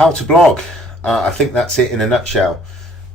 How to blog. I think that's it in a nutshell.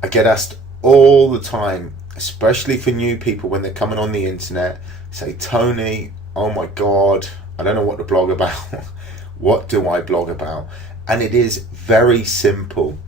I get asked all the time, especially for new people when they're coming on the internet, say, Tony, oh my God, I don't know what to blog about. What do I blog about? And it is very simple.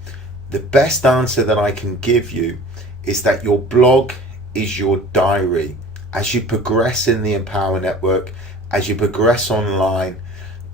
The best answer that I can give you is that your blog is your diary. As you progress in the Empower Network, as you progress online,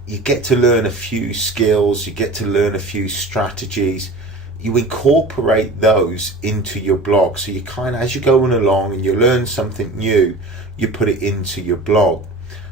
you get to learn a few skills, you get to learn a few strategies. You incorporate those into your blog. So you kind of, as you're going along and you learn something new, you put it into your blog.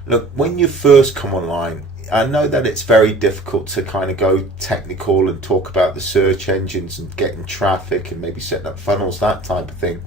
Look, when you first come online, I know that it's very difficult to kind of go technical and talk about the search engines and getting traffic and maybe setting up funnels, that type of thing.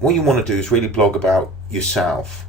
What you want to do is really blog about yourself,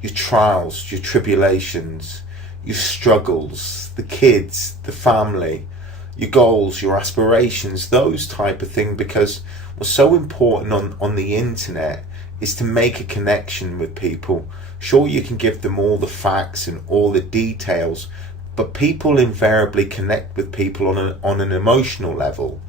your trials, your tribulations, your struggles, the kids, the family, your goals, your aspirations, those type of things, because what's so important on the internet is to make a connection with people. Sure, you can give them all the facts and all the details, but people invariably connect with people on an emotional level.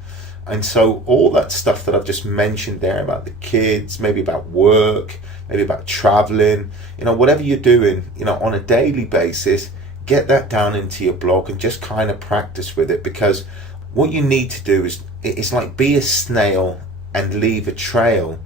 And so all that stuff that I've just mentioned there about the kids, maybe about work, maybe about traveling, whatever you're doing, on a daily basis, get that down into your blog and just kind of practice with it, because what you need to do is, it's like be a snail and leave a trail,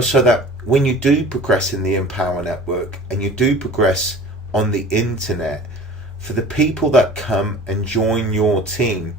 so that when you do progress in the Empower Network and you do progress on the internet, for the people that come and join your team,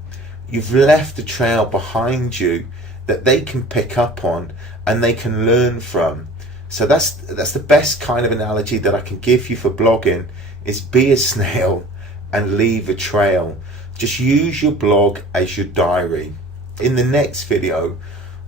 you've left a trail behind you that they can pick up on and they can learn from. So that's the best kind of analogy that I can give you for blogging, is be a snail and leave a trail. Just use your blog as your diary. In the next video,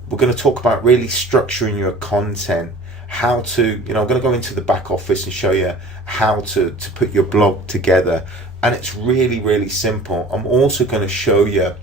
we're going to talk about really structuring your content, how to, I'm going to go into the back office and show you how to put your blog together. And it's really, really simple. I'm also going to show you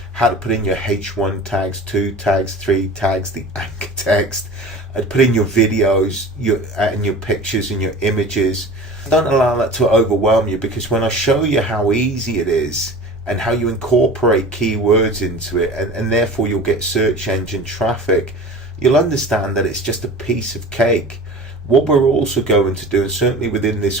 how to put in your H1 tags, 2 tags, 3 tags, the anchor text, and put in your videos, and your pictures and your images. Don't allow that to overwhelm you, because when I show you how easy it is and how you incorporate keywords into it, and therefore you'll get search engine traffic, you'll understand that it's just a piece of cake. What we're also going to do, and certainly within this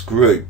group,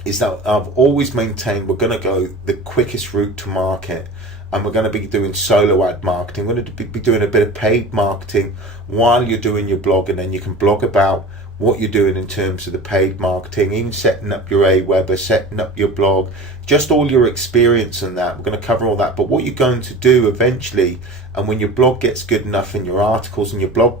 is that I've always maintained we're going to go the quickest route to market, and we're going to be doing solo ad marketing. We're going to be doing a bit of paid marketing while you're doing your blog, and then you can blog about what you're doing in terms of the paid marketing, even setting up your Aweber, setting up your blog, just all your experience in that. We're going to cover all that. But what you're going to do eventually, and when your blog gets good enough and your articles and your blog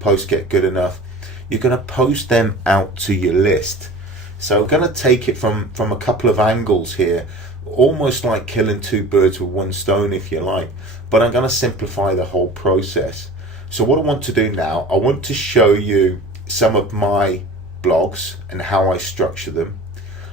posts get good enough, you're going to post them out to your list. So I'm going to take it from a couple of angles here, almost like killing two birds with one stone, if you like, but I'm going to simplify the whole process. So what I want to do now, I want to show you some of my blogs and how I structure them.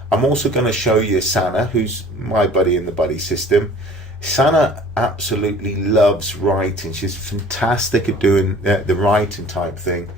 I'm also going to show you Sana, who's my buddy in the buddy system. Sana absolutely loves writing. She's fantastic at doing the writing type thing,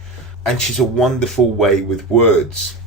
and she's a wonderful way with words.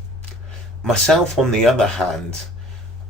Myself, on the other hand,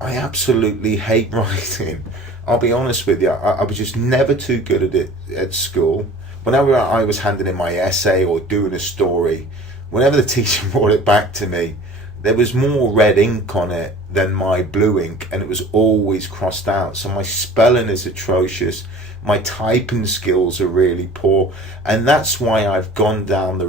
I absolutely hate writing. I'll be honest with you, I was just never too good at it at school. Whenever I was handing in my essay or doing a story, whenever the teacher brought it back to me, there was more red ink on it than my blue ink, and it was always crossed out. So my spelling is atrocious, my typing skills are really poor, and that's why I've gone down the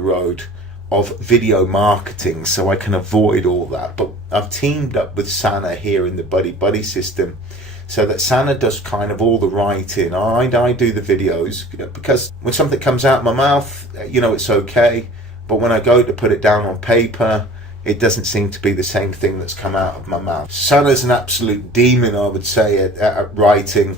road of video marketing, so I can avoid all that. But I've teamed up with Sana here in the buddy system, so that Sana does kind of all the writing. I do the videos, because when something comes out of my mouth, it's okay, but when I go to put it down on paper, it doesn't seem to be the same thing that's come out of my mouth. Sana's an absolute demon, I would say, at writing.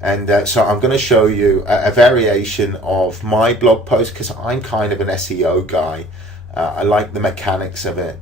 And so I'm going to show you a variation of my blog post, because I'm kind of an SEO guy. I like the mechanics of it.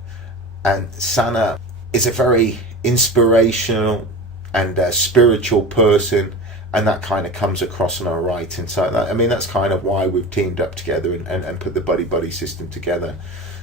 And Sana is a very inspirational and spiritual person, and that kind of comes across in our writing. So that's kind of why we've teamed up together and put the buddy system together.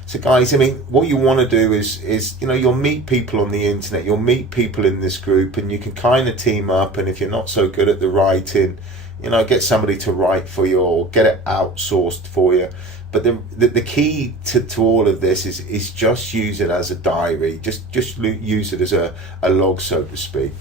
So guys, I mean, what you want to do is you'll meet people on the internet, you'll meet people in this group, and you can kind of team up. And if you're not so good at the writing, get somebody to write for you or get it outsourced for you. But the key to all of this is just use it as a diary. Just use it as a log, so to speak.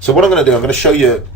So what I'm going to do, I'm going to show you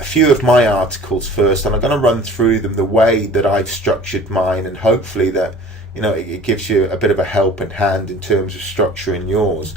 a few of my articles first, and I'm going to run through them the way that I've structured mine, and hopefully that it gives you a bit of a helping hand in terms of structuring yours.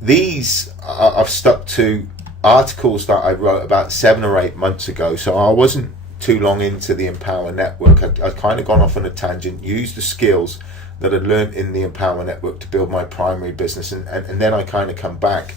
These I've stuck to articles that I wrote about 7 or 8 months ago, so I wasn't too long into the Empower Network. I'd kind of gone off on a tangent, used the skills that I'd learned in the Empower Network to build my primary business, and then I kind of come back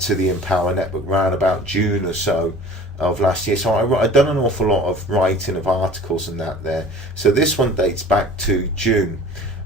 to the Empower Network around about June or so of last year. So I'd done an awful lot of writing of articles and that there. So this one dates back to June,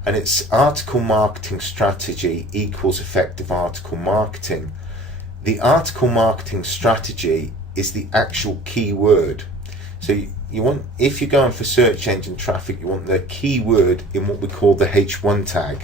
and it's article marketing strategy equals effective article marketing. The article marketing strategy is the actual keyword. So you want, if you're going for search engine traffic, you want the keyword in what we call the H1 tag,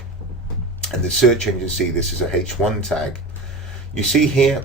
and the search engine see this as a H1 tag. You see here,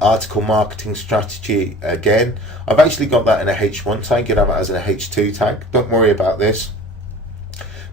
article marketing strategy again. I've actually got that in a H1 tag. You'd have it as a H2 tag. Don't worry about this.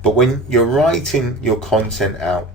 But when you're writing your content out,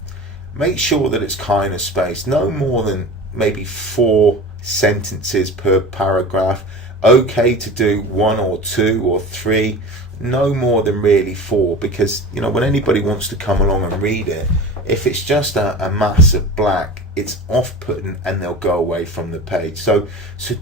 make sure that it's kind of spaced, no more than maybe 4 sentences per paragraph. Okay to do 1 or 2 or 3, no more than really 4, because when anybody wants to come along and read it, if it's just a mass of black, it's off-putting and they'll go away from the page. So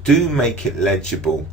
do make it legible.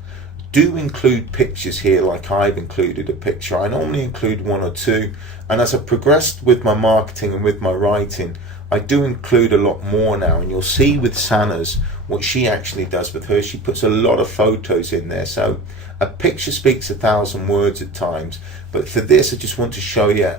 Do include pictures here, like I've included a picture. I normally include 1 or 2, and as I've progressed with my marketing and with my writing, I do include a lot more now, and you'll see with Sanna's what she actually does with her. She puts a lot of photos in there. So a picture speaks 1,000 words at times, but for this I just want to show you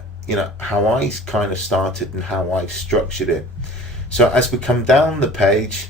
how I kind of started and how I've structured it. So as we come down the page,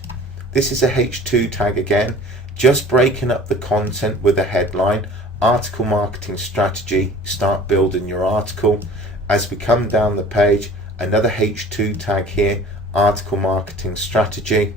this is a H2 tag again, just breaking up the content with a headline, article marketing strategy, start building your article. As we come down the page, another H2 tag here, article marketing strategy,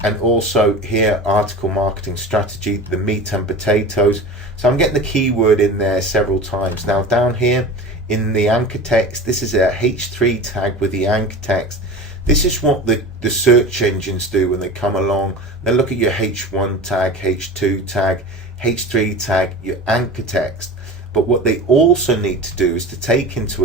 and also here, article marketing strategy, the meat and potatoes. So I'm getting the keyword in there several times. Now down here in the anchor text, this is a H3 tag with the anchor text. This is what the search engines do when they come along. They look at your H1 tag, H2 tag, H3 tag, your anchor text. But what they also need to do is to take into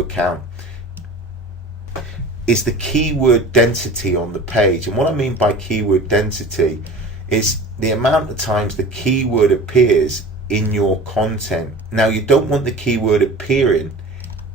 account is the keyword density on the page. And what I mean by keyword density is the amount of times the keyword appears in your content. Now you don't want the keyword appearing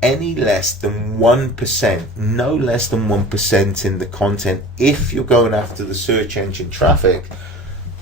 any less than 1%, no less than 1% in the content if you're going after the search engine traffic,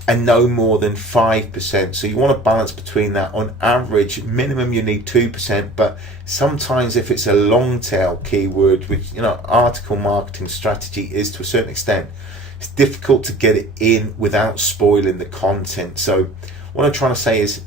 and no more than 5%. So you want to balance between that. On average, minimum you need 2%, but sometimes if it's a long tail keyword, which article marketing strategy is to a certain extent, it's difficult to get it in without spoiling the content. So what I'm trying to say is,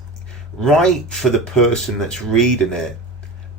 write for the person that's reading it,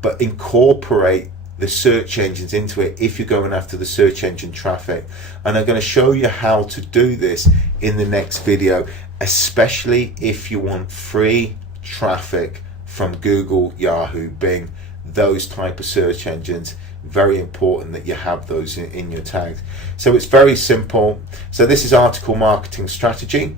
but incorporate the search engines into it if you're going after the search engine traffic. And I'm going to show you how to do this in the next video, especially if you want free traffic from Google, Yahoo, Bing, those type of search engines. Very important that you have those in your tags. So it's very simple. So this is article marketing strategy.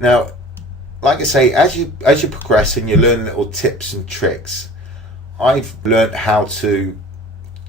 Now, like I say, as you progress and you learn little tips and tricks, I've learned how to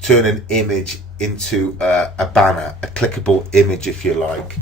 turn an image into a banner, a clickable image if you like.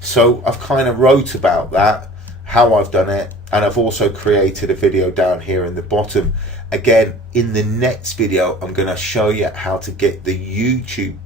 So I've kind of wrote about that, how I've done it, and I've also created a video down here in the bottom. Again, in the next video I'm going to show you how to get the YouTube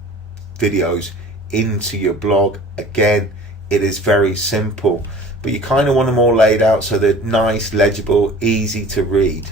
videos into your blog. Again, it is very simple, but you kind of want them all laid out so they're nice, legible, easy to read.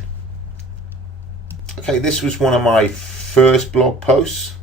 Okay, this was one of my first blog posts,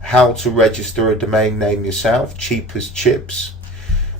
how to register a domain name yourself, cheap as chips.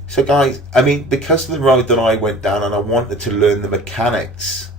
So guys, I mean, because of the road that I went down and I wanted to learn the mechanics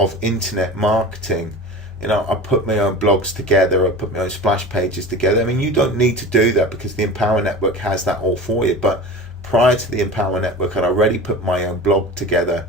of internet marketing. You know, I put my own blogs together, I put my own splash pages together. I mean, you don't need to do that because the Empower Network has that all for you. But prior to the Empower Network, I'd already put my own blog together.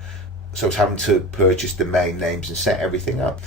So I was having to purchase domain names and set everything up.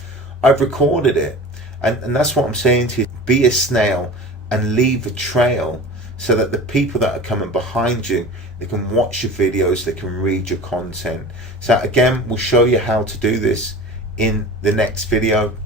I've recorded it. And that's what I'm saying to you. Be a snail and leave a trail so that the people that are coming behind you, they can watch your videos, they can read your content. So again, we'll show you how to do this in the next video.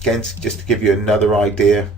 Again, just to give you another idea.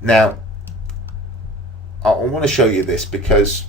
Now, I want to show you this because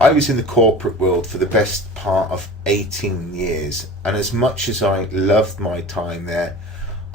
I was in the corporate world for the best part of 18 years. And as much as I loved my time there,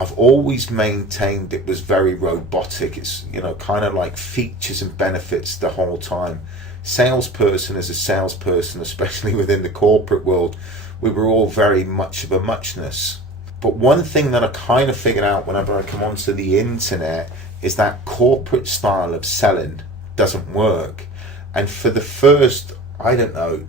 I've always maintained it was very robotic. It's, you know, kind of like features and benefits the whole time. Salesperson as a salesperson, especially within the corporate world, we were all very much of a muchness. But one thing that I kind of figured out whenever I come onto the internet is that corporate style of selling doesn't work. And for the first, I don't know,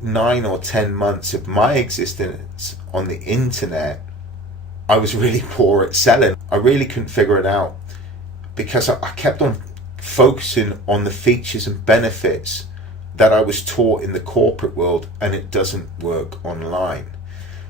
9 or 10 months of my existence on the internet, I was really poor at selling. I really couldn't figure it out because I kept on focusing on the features and benefits that I was taught in the corporate world, and it doesn't work online.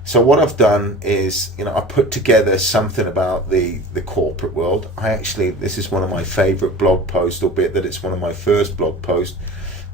So what I've done is, you know, I put together something about the corporate world. This is one of my favorite blog posts, albeit that it's one of my first blog posts.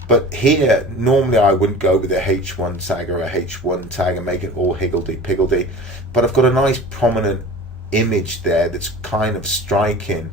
But here, normally I wouldn't go with a H1 tag or a H1 tag and make it all higgledy-piggledy. But I've got a nice prominent image there that's kind of striking.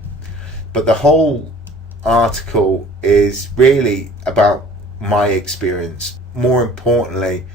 But the whole article is really about my experience. More importantly,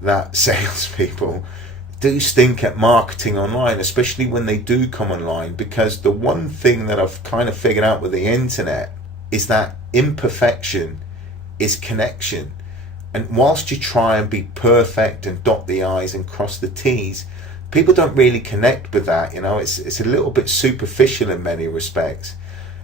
that salespeople do stink at marketing online, especially when they do come online. Because the one thing that I've kind of figured out with the internet is that imperfection is connection. And whilst you try and be perfect and dot the I's and cross the T's, people don't really connect with that. You know, it's a little bit superficial in many respects.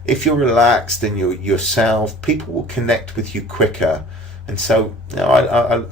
If you're relaxed and you're yourself, people will connect with you quicker. And so, you know,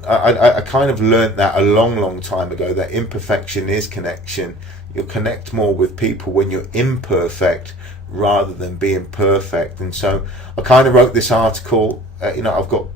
I kind of learned that a long time ago, that imperfection is connection. You'll connect more with people when you're imperfect rather than being perfect. And so I kind of wrote this article. You know, I've got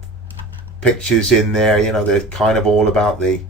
pictures in there, you know, they're kind of all about the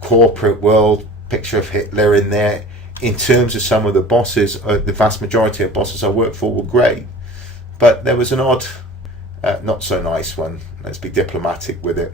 corporate world. Picture of Hitler in there. In terms of some of the bosses, the vast majority of bosses I worked for were great, but there was an odd, not so nice one. Let's be diplomatic with it.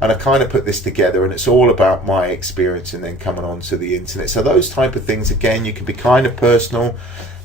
And I kind of put this together, and it's all about my experience and then coming onto the internet. So those type of things, again, you can be kind of personal.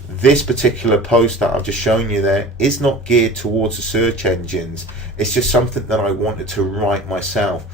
This particular post that I've just shown you there is not geared towards the search engines. It's just something that I wanted to write myself.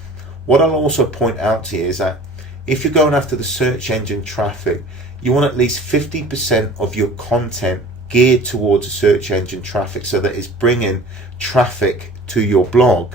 What I'll also point out to you is that if you're going after the search engine traffic, you want at least 50% of your content geared towards the search engine traffic, so that it's bringing traffic to your blog.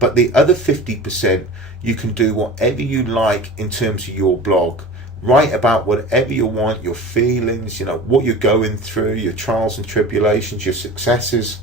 But the other 50%, you can do whatever you like in terms of your blog. Write about whatever you want, your feelings, you know, what you're going through, your trials and tribulations, your successes.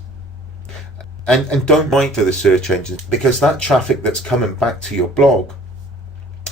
And don't write for the search engines, because that traffic that's coming back to your blog,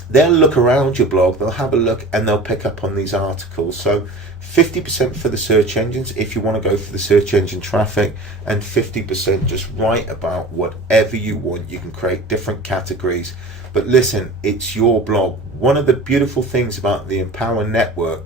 they'll look around your blog, they'll have a look, and they'll pick up on these articles. So 50% for the search engines if you want to go for the search engine traffic, and 50% just write about whatever you want. You can create different categories, but listen, it's your blog. One of the beautiful things about the Empower Network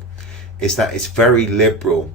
is that it's very liberal.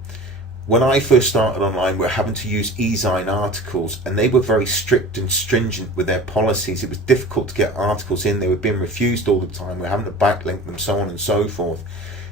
When I first started online, we were having to use e-zine articles, and they were very strict and stringent with their policies. It was difficult to get articles in. They were being refused all the time. We were having to backlink them, so on and so forth.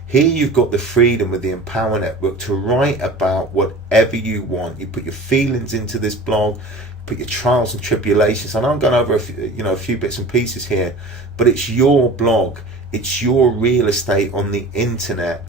Here you've got the freedom with the Empower Network to write about whatever you want. You put your feelings into this blog, put your trials and tribulations. And I'm going over a few bits and pieces here, but it's your blog. It's your real estate on the internet.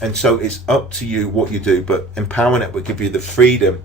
And so it's up to you what you do, but Empower Network will give you the freedom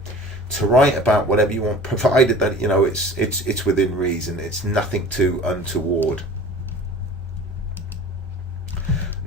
to write about whatever you want, provided that, you know, it's within reason. It's nothing too untoward.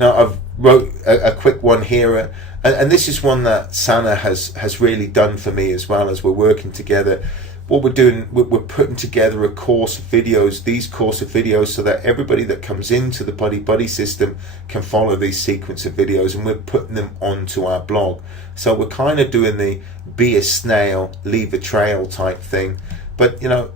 Now I've wrote a quick one here, and this is one that Sana has really done for me as well as we're working together. what we're doing, we're putting together a course of videos, these course of videos, so that everybody that comes into the Buddy Buddy system can follow these sequence of videos, and we're putting them onto our blog. So we're kind of doing the be a snail, leave a trail type thing. But, you know,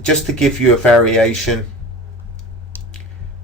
just to give you a variation,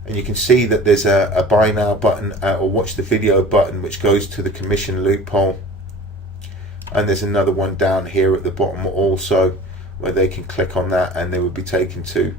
and you can see that there's a buy now button or watch the video button, which goes to the commission loophole. And there's another one down here at the bottom also, where they can click on that and they will be taken to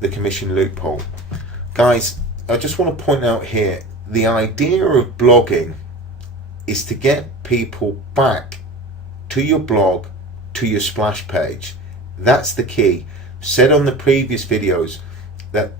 the commission loophole. Guys, I just want to point out here, the idea of blogging is to get people back to your blog, to your splash page. That's the key. Said on the previous videos that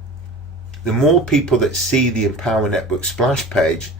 the more people that see the Empower Network splash page,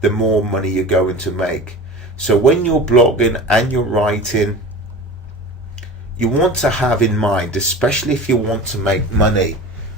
the more money you're going to make. So when you're blogging and you're writing, you want to have in mind, especially if you want to make money,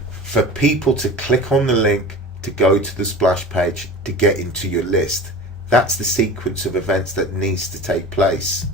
for people to click on the link to go to the splash page to get into your list. That's the sequence of events that needs to take place.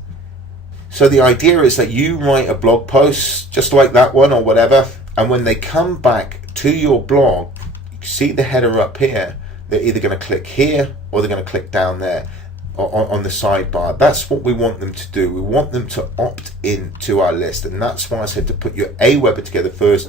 So the idea is that you write a blog post just like that one or whatever, and when they come back to your blog, you see the header up here, they're either going to click here or they're going to click down there on the sidebar. That's what we want them to do. We want them to opt in to our list, and that's why I said to put your Aweber together first,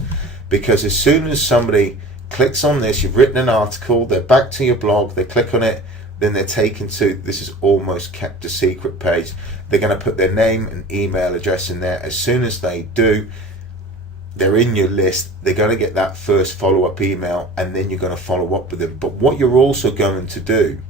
because as soon as somebody clicks on this, you've written an article, they're back to your blog, they click on it, then they're taken to, this is almost kept a secret page. They're going to put their name and email address in there. As soon as they do, they're in your list. They're going to get that first follow-up email, and then you're going to follow up with them. But what you're also going to do,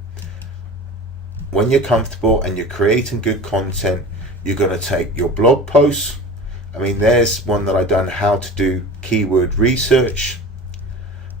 when you're comfortable and you're creating good content, you're going to take your blog posts. I mean, there's one that I've done, how to do keyword research,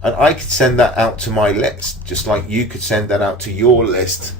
and I could send that out to my list, just like you could send that out to your list.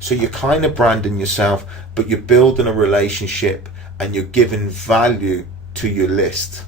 So you're kind of branding yourself, but you're building a relationship and you're giving value to your list.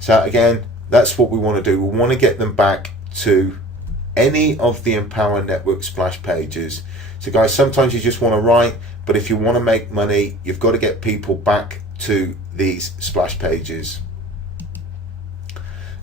So again, that's what we want to do. We want to get them back to any of the Empower Network splash pages. So guys, sometimes you just want to write, but if you want to make money, you've got to get people back to these splash pages.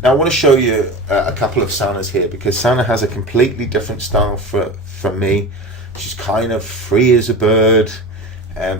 Now I want to show you a couple of Sana's here, because Sana has a completely different style from me. She's kind of free as a bird.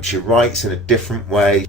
She writes in a different way.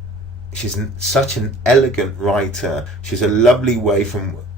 She's such an elegant writer. She's a lovely way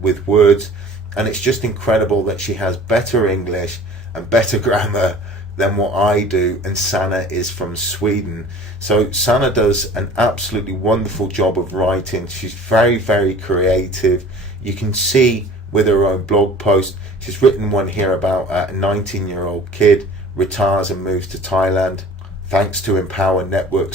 with words, and it's just incredible that she has better English and better grammar than what I do, and Sana is from Sweden. So Sana does an absolutely wonderful job of writing. She's very, very creative. You can see with her own blog post, she's written one here about a 19-year-old kid retires and moves to Thailand thanks to Empower Network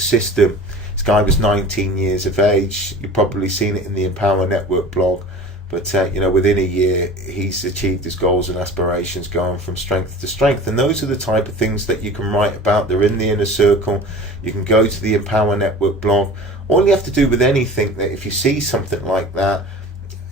system. This guy was 19 years of age. You've probably seen it in the Empower Network blog. But you know, within a year, he's achieved his goals and aspirations, going from strength to strength. And those are the type of things that you can write about. They're in the inner circle. You can go to the Empower Network blog. All you have to do with anything, that if you see something like that,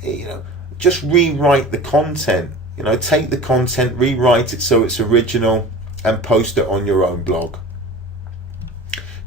you know, just rewrite the content. You know, take the content, rewrite it so it's original, and post it on your own blog.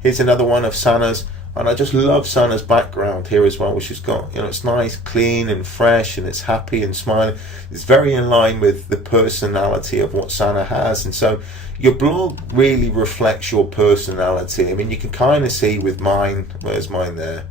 Here's another one of Sana's. And I just love Sana's background here as well, which has got, you know, it's nice, clean and fresh, and it's happy and smiling. It's very in line with the personality of what Sana has. And so your blog really reflects your personality. I mean, you can kind of see with mine, where's mine there?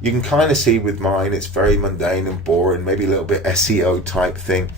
You can kind of see with mine, it's very mundane and boring, maybe a little bit SEO type thing.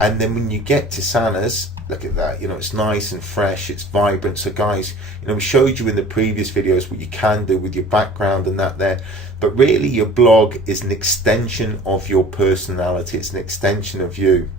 And then when you get to Sana's, look at that, you know, it's nice and fresh, it's vibrant. So guys, you know, we showed you in the previous videos what you can do with your background and that there, but really your blog is an extension of your personality. It's an extension of you.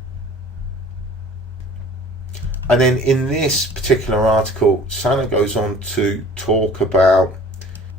And then in this particular article, Sana goes on to talk about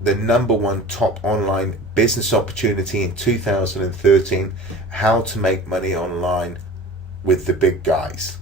the #1 top online business opportunity in 2013, how to make money online with the big guys.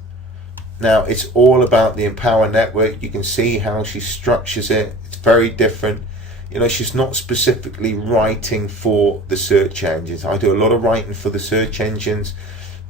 Now, it's all about the Empower Network. You can see how she structures it. It's very different. You know, she's not specifically writing for the search engines. I do a lot of writing for the search engines,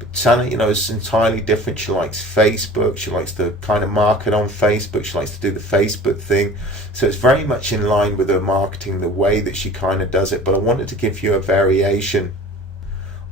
But Sana, is entirely different. She likes Facebook. She likes to kind of market on Facebook. She likes to do the Facebook thing. So it's very much in line with her marketing, the way that she kind of does it. But I wanted to give you a variation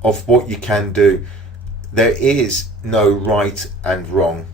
of what you can do. There is no right and wrong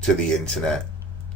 to the internet.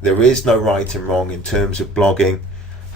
There is no right and wrong in terms of blogging.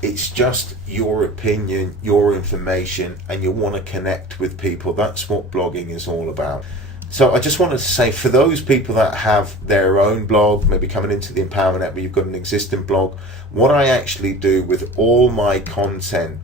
It's just your opinion, your information, and you want to connect with people. That's what blogging is all about. So I just wanted to say, for those people that have their own blog, maybe coming into the Empower Network, you've got an existing blog, what I actually do with all my content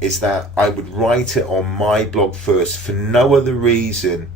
is that I would write it on my blog first, for no other reason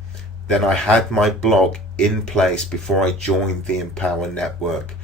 than I had my blog in place before I joined the Empower Network.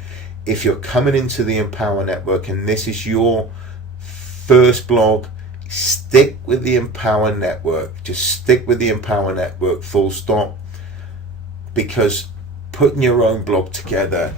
If you're coming into the Empower Network and this is your first blog, stick with the Empower Network. Just stick with the Empower Network, full stop. Because putting your own blog together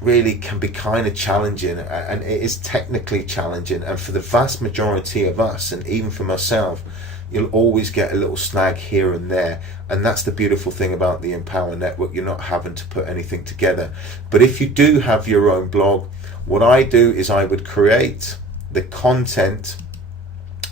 really can be kind of challenging, and it is technically challenging. And for the vast majority of us, and even for myself, you'll always get a little snag here and there. And that's the beautiful thing about the Empower Network. You're not having to put anything together. But if you do have your own blog, what I do is I would create the content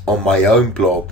on my own blog,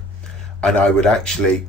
and I would actually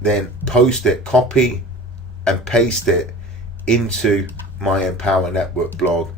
then post it, copy and paste it into my Empower Network blog.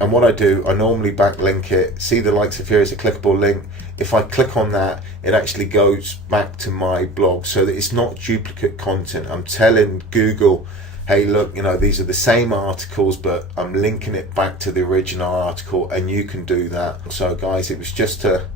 And what I do, I normally backlink it. See the likes of here is a clickable link. If I click on that, it actually goes back to my blog, so that it's not duplicate content. I'm telling Google, hey, look, these are the same articles, but I'm linking it back to the original article, and you can do that. So guys, it was just to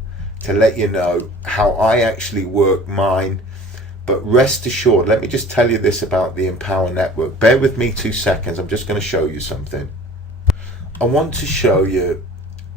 let you know how I actually work mine. But rest assured, let me just tell you this about the Empower Network. Bear with me 2 seconds. I'm just going to show you something. I want to show you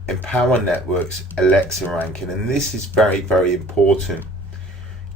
Empower Network's Alexa ranking, and this is very, very important.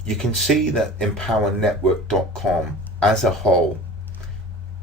You can see that empowernetwork.com as a whole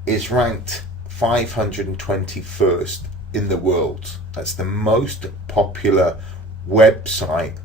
is ranked 521st in the world. That's the most popular website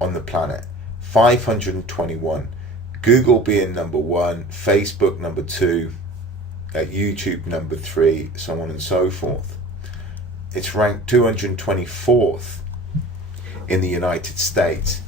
on the planet. 521. Google being number 1, Facebook number 2, YouTube number 3, so on and so forth. It's ranked 224th in the United States.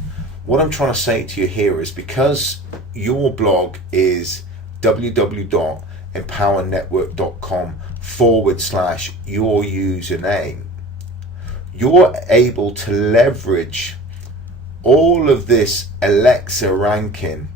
What I'm trying to say to you here is, because your blog is www.empowernetwork.com/your username, you're able to leverage all of this Alexa ranking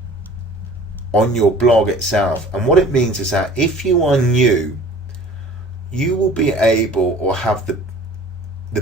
on your blog itself. And what it means is that if you are new, you will be able, or have the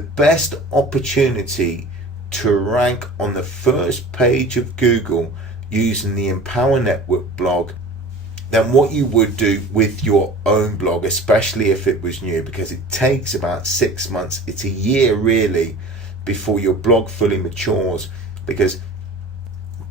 best opportunity to rank on the first page of Google using the Empower Network blog than what you would do with your own blog, especially if it was new, because it takes about 6 months, it's a year really, before your blog fully matures, because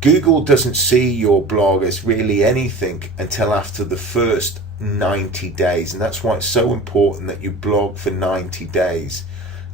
Google doesn't see your blog as really anything until after the first 90 days, and that's why it's so important that you blog for 90 days.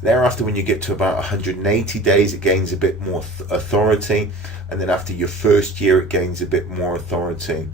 Thereafter, when you get to about 180 days, it gains a bit more authority, and then after your first year it gains a bit more authority.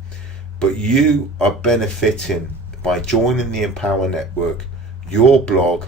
But you are benefiting by joining the Empower Network. Your blog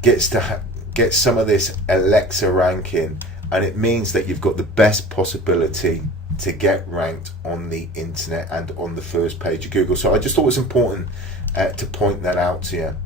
gets to get some of this Alexa ranking, and it means that you've got the best possibility to get ranked on the internet and on the first page of Google. So I just thought it was important to point that out to you.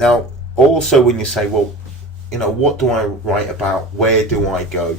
Now, also, when you say, well, what do I write about? Where do I go?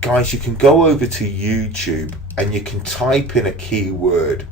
Guys, you can go over to YouTube and you can type in a keyword,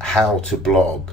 how to blog,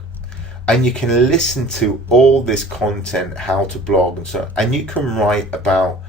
and you can listen to all this content, how to blog, and you can write about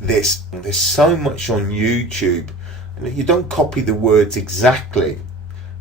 this. There's so much on YouTube. You don't copy the words exactly,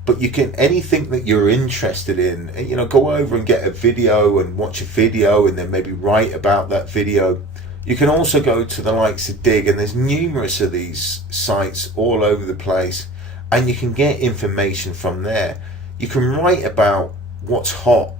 but you can, anything that you're interested in, go over and get a video and watch a video and then maybe write about that video. You can also go to the likes of Dig, and there's numerous of these sites all over the place, and you can get information from there. You can write about what's hot,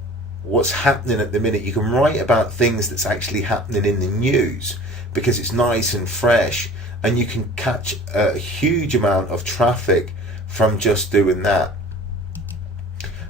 what's happening at the minute. You can write about things that's actually happening in the news, because it's nice and fresh, and you can catch a huge amount of traffic from just doing that.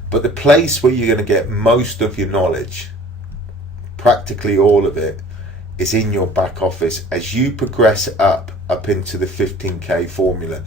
But the place where you're going to get most of your knowledge, practically all of it, is in your back office as you progress up into the 15K formula.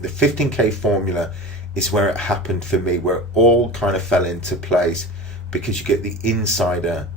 The 15K formula is where it happened for me, where it all kind of fell into place, because you get the insider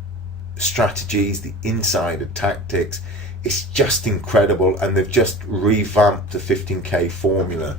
strategies, the insider tactics. It's just incredible, and they've just revamped the 15K formula.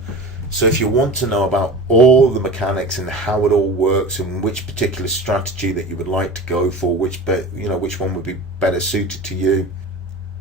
So if you want to know about all the mechanics and how it all works and which particular strategy that you would like to go for, which one would be better suited to you,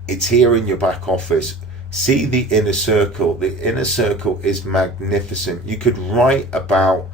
it's here in your back office. See the inner circle. The inner circle is magnificent. You could write about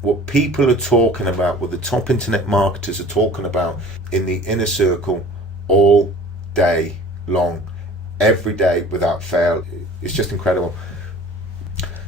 what people are talking about, what the top internet marketers are talking about in the inner circle all day long, every day without fail. It's just incredible.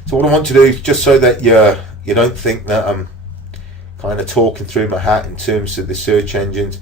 So what I want to do, just so that you don't think that I'm kind of talking through my hat in terms of the search engines,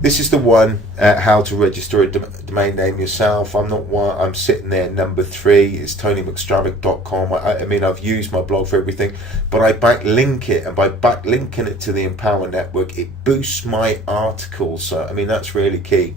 this is the one, how to register a domain name yourself. I'm sitting there number 3. It's TonyMcStravick.com. I mean, I've used my blog for everything, but I backlink it, and by backlinking it to the Empower Network, it boosts my articles. So I mean, that's really key.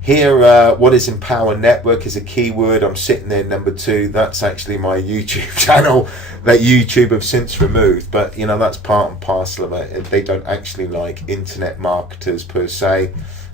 Here, what is Empower Network is a keyword. I'm sitting there number 2. That's actually my YouTube channel that YouTube have since removed, but that's part and parcel of it. They don't actually like internet marketers per se,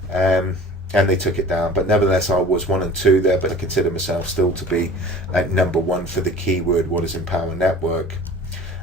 and they took it down. But nevertheless, I was 1 and 2 there, but I consider myself still to be at number 1 for the keyword what is Empower Network.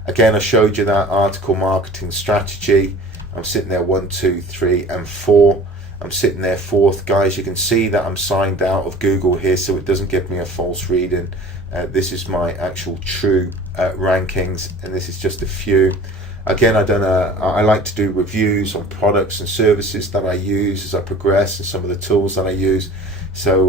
Again, I showed you that article marketing strategy. I'm sitting there 1, 2, 3 and 4. I'm sitting there 4th. Guys, you can see that I'm signed out of Google here, so it doesn't give me a false reading. This is my actual true rankings, and this is just a few. Again, I like to do reviews on products and services that I use as I progress, and some of the tools that I use. So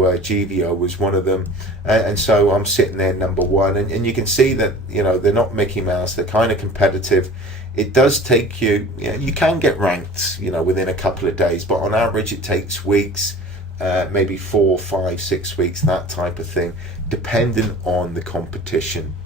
GVO was one of them, and so I'm sitting there number 1, and you can see that they're not Mickey Mouse. They're kind of competitive. It does take you, you can get ranked, within a couple of days, but on average it takes weeks, maybe 4, 5, 6 weeks, that type of thing, depending on the competition,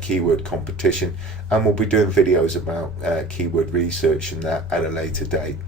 keyword competition. And we'll be doing videos about keyword research and that at a later date.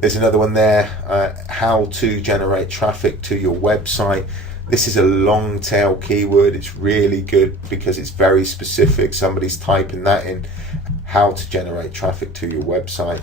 There's another one there, how to generate traffic to your website. This is a long tail keyword. It's really good because it's very specific. Somebody's typing that in, how to generate traffic to your website.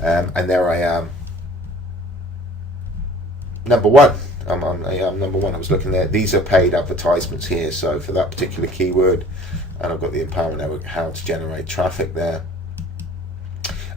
And there I am, number 1. I'm number 1. I was looking there. These are paid advertisements here, so for that particular keyword, and I've got the Empower Network, how to generate traffic there.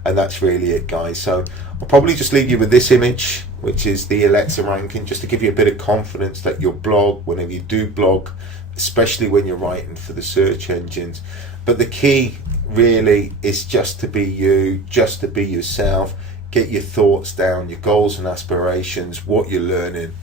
And that's really it, guys. So I'll probably just leave you with this image, which is the Alexa ranking, just to give you a bit of confidence that your blog, whenever you do blog, especially when you're writing for the search engines, but the key really is just to be you, just to be yourself, get your thoughts down, your goals and aspirations, what you're learning,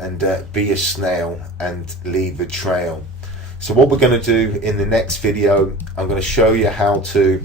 and be a snail and leave a trail. So what we're going to do in the next video, I'm going to show you how to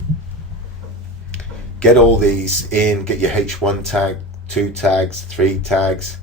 get all these in, get your H1 tag, 2 tags, 3 tags,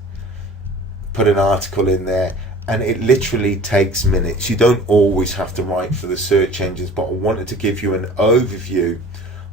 put an article in there, and it literally takes minutes. You don't always have to write for the search engines, but I wanted to give you an overview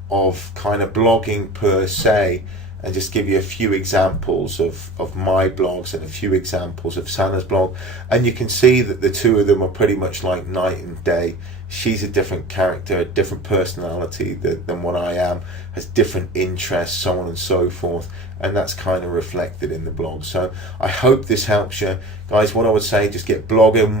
of kind of blogging per se, and just give you a few examples of my blogs and a few examples of Sanna's blog. And you can see that the two of them are pretty much like night and day. She's a different character, a different personality than what I am, has different interests, so on and so forth, and that's kind of reflected in the blog. So I hope this helps you. Guys, what I would say, just get blogging,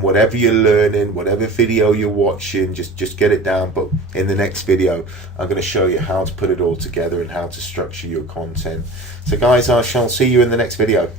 whatever you're learning, whatever video you're watching, just get it down. But in the next video, I'm going to show you how to put it all together and how to structure your content. So guys, I shall see you in the next video.